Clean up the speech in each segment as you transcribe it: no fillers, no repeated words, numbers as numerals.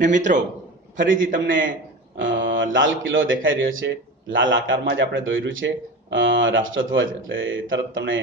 ને મિત્રો ફરીથી તમને લાલ કિલ્લો દેખાઈ રહ્યો છે. લાલ આકારમાં જ આપણે દોર્યું છે રાષ્ટ્રધ્વજ, એટલે તરત તમને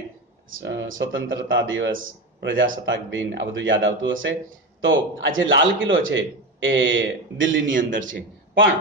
સ્વતંત્રતા દિવસ, પ્રજાસત્તાક દિન આ બધું યાદ આવતું હશે. તો આ જે લાલ કિલ્લો છે એ દિલ્હીની અંદર છે, પણ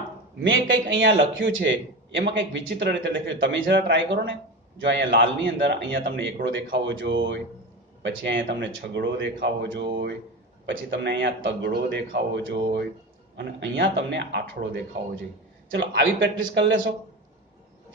મેં કંઈક અહીંયા લખ્યું છે, એમાં કંઈક વિચિત્ર રીતે લખ્યું. તમે જરા ટ્રાય કરો ને. જો અહીંયા લાલની અંદર અહીંયા તમને એકડો દેખાવો જોઈએ, પછી અહીંયા તમને છગડો દેખાવો જોઈએ, પછી તમને અહીંયા તગડો દેખાવો જોઈએ, અને અહીંયા તમને આઠડો દેખાવો જોઈએ. ચલો આવી પ્રેક્ટિસ કરી લેશો.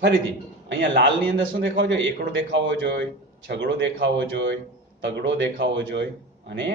ફરીથી અહીંયા લાલની અંદર શું દેખાવો જોઈએ? એકડો દેખાવો જોઈએ, છગડો દેખાવો જોઈએ, તગડો દેખાવો જોઈએ અને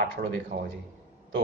આઠડો દેખાવો જોઈએ. તો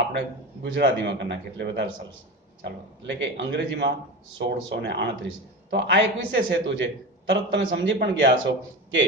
આપણે ગુજરાતીમાં કરી નાખીએ એટલે વધારે સરસ. ચાલો, એટલે કે અંગ્રેજીમાં 1638. તો આ એક વિશેષ હેતુ છે. તરત તમે સમજી પણ ગયા હશો કે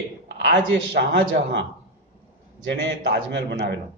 આ જે શાહજહાં, જેને તાજમહેલ બનાવેલો,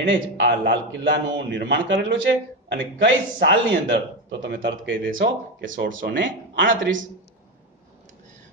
એણે જ આ લાલ કિલ્લાનું નિર્માણ કરેલું છે. અને કઈ સાલની અંદર? તો તમે તરત કહી દેશો કે 1638.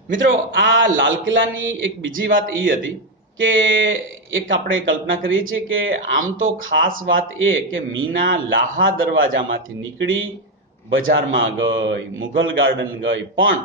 મિત્રો, આ લાલ કિલ્લાની એક બીજી વાત એ હતી કે એક આપણે કલ્પના કરીએ છીએ કે આમ તો ખાસ વાત એ કે મીના લાહા દરવાજામાંથી નીકળી બજારમાં ગઈ, મુઘલ ગાર્ડન ગઈ, પણ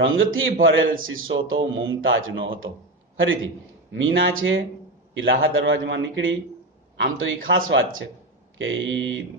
રંગથી ભરેલ શીશો તો મુમતાજનો હતો. ફરીથી મીના છે એ લાહા દરવાજામાં નીકળી, આમ તો એ ખાસ વાત છે કે એ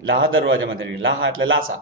લાહા દરવાજામાંથી નીકળી, લાહા એટલે લાસા,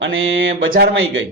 અને બજારમાં ગઈ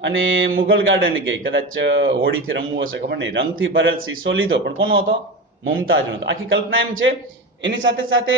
અને મુઘલ ગાર્ડન ગઈ. કદાચ હોળીથી રમવું હશે, ખબર નહીં. રંગથી ભરેલ શીશો લીધો, પણ કોનો હતો? મુમતાજનો હતો. આખી કલ્પના એમ છે. એની સાથે સાથે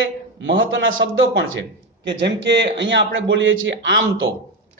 મહત્વના શબ્દો પણ છે કે જેમ કે અહીંયા આપણે બોલીએ છીએ આમ તો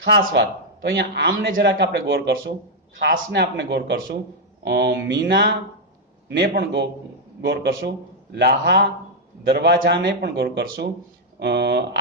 ખાસ વાત, તો અહીંયા આમને જરાક આપણે ગૌર કરશું, ખાસને આપણે ગૌર કરશું, મીના ને પણ ગૌર કરશું, લાહા દરવાજાને પણ ગૌર કરશું,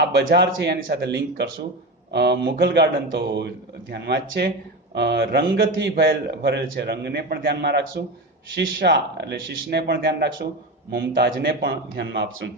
આ બજાર છે એની સાથે લિંક કરશું, મુઘલ ગાર્ડન તો ધ્યાનમાં જ છે, રંગથી ભરેલ છે, રંગને પણ ધ્યાનમાં રાખશું, શીશા એટલે શીશને પણ ધ્યાન રાખશું, મુમતાજને પણ ધ્યાનમાં આપશું.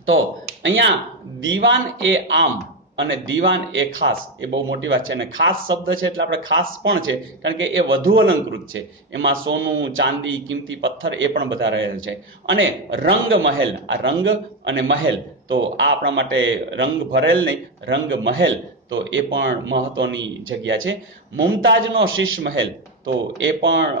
તો અહીંયા દીવાન એ આમ અને દીવાન એ ખાસ, એ બહુ મોટી વાત છે. અને ખાસ શબ્દ છે એટલે આપણે ખાસ પણ છે કારણ કે એ વધુ અલંકૃત છે. એમાં સોનું, ચાંદી, કિંમતી પથ્થર એ પણ બધા રહેલ છે. અને રંગ મહેલ, આ રંગ અને મહેલ, તો આ આપણા માટે રંગ ભરેલ નહીં, રંગ મહેલ, તો એ પણ મહત્વની જગ્યા છે. મુમતાજનો શીશ મહેલ, તો એ પણ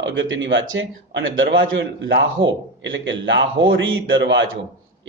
અગત્યની વાત છે. અને દરવાજો લાહો એટલે કે લાહોરી દરવાજો,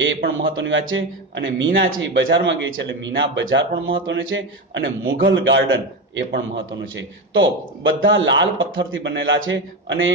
એ પણ મહત્વની વાત છે. અને મીના છે એ બજારમાં ગઈ છે એટલે મીના બજાર પણ મહત્વનું છે. અને મુઘલ ગાર્ડન એ પણ મહત્વનું છે. તો બધા લાલ પથ્થરથી બનેલા છે. અને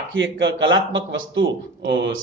આખી એક કલાત્મક વસ્તુ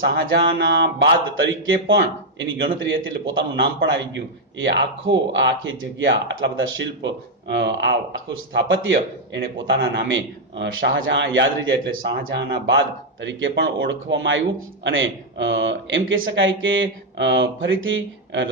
શાહજહાંના બાદ તરીકે પણ એની ગણતરી હતી, એટલે પોતાનું નામ પણ આવી ગયું. એ આખી જગ્યા, આટલા બધા શિલ્પ, આ આખું સ્થાપત્ય એને પોતાના નામે શાહજહાં યાદ રહી જાય એટલે શાહજહાંના બાદ તરીકે પણ ઓળખવામાં આવ્યું. અને એમ કહી શકાય કે ફરીથી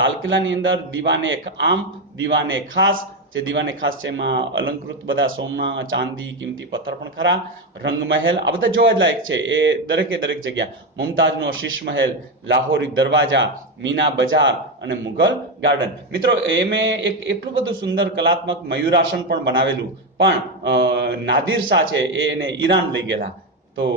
લાલ કિલ્લાની અંદર દીવાને આમ, દીવાને ખાસ, જે દીવાને ખાસ છે એમાં અલંકૃત બધા સોના, ચાંદી, કિંમતી પથ્થર પણ ખરા, રંગમહેલ, આ બધા જોવા જ લાયક છે. એ દરેકે દરેક જગ્યા, મુમતાજનો શીશ મહેલ, લાહોરી દરવાજા, મીના બજાર અને મુઘલ ગાર્ડન. મિત્રો, મેં એક એટલું બધું સુંદર કલાત્મક મયુરાસન પણ બનાવેલું, પણ નાદિર શાહ છે એને ઈરાન લઈ ગયેલા. તો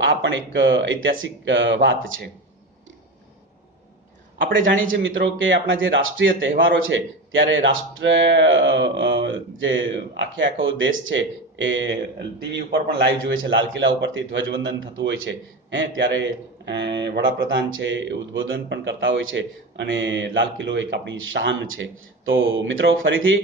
આ પણ એક ઐતિહાસિક વાત છે. આપણે જાણીએ છીએ મિત્રો કે આપણા જે રાષ્ટ્રીય તહેવારો છે ત્યારે જે આખો દેશ છે એ ટીવી ઉપર પણ લાઈવ જોવે છે. લાલ કિલ્લા ઉપરથી ધ્વજવંદન થતું હોય છે. ત્યારે વડાપ્રધાન છે એ ઉદ્બોધન પણ કરતા હોય છે. અને લાલ કિલ્લો એક આપણી શાન છે. તો મિત્રો, ફરીથી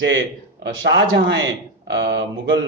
જે શાહજહાંએ મુઘલ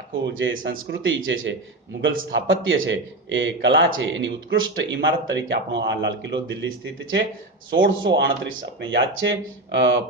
આખું જે સંસ્કૃતિ જે છે, મુઘલ સ્થાપત્ય છે, એ કલા છે, એની ઉત્કૃષ્ટ ઇમારત તરીકે આપણો આ લાલ કિલ્લો દિલ્હી સ્થિત છે. 1638 આપણે યાદ છે.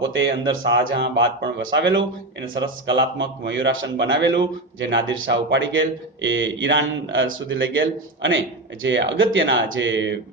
પોતે અંદર શાહજહાં બાદ પણ વસાવેલું, એને સરસ કલાત્મક મયુરાસન બનાવેલું, જે નાદિર શાહ ઉપાડી ગયેલ, એ ઈરાન સુધી લઈ ગયેલ. અને જે અગત્યના જે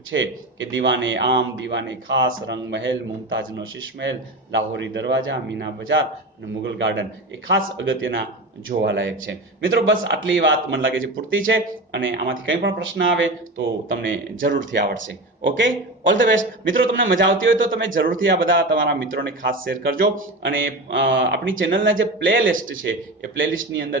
છે કે દીવાને આમ, દીવાને ખાસ, રંગ મહેલ, મુમતાજનો શીશ મહેલ, લાહોરી દરવાજા, મીના બજાર અને મુઘલ ગાર્ડન, એ ખાસ અગત્યના જોવાલાયક છે. મિત્રો, બસ આટલી વાત મને લાગે છે પૂરતી છે. અને આમાંથી કંઈ પણ પ્રશ્ન આવે તો તમને જરૂરથી આવડશે. Okay, all the best. મિત્રો, તમને મજા આવતી હોય તો તમે જરૂરથી આ બધા તમારા મિત્રોને ખાસ શેર કરજો. અને આપણી ચેનલના જે પ્લેલિસ્ટ છે એ પ્લેલિસ્ટની અંદર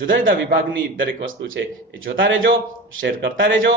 જુદા જુદા વિભાગની દરેક વસ્તુ છે એ જોતા રહેજો, શેર કરતા રહેજો,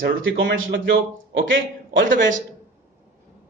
જરૂરથી કોમેન્ટ્સ લખજો. Okay, all the best.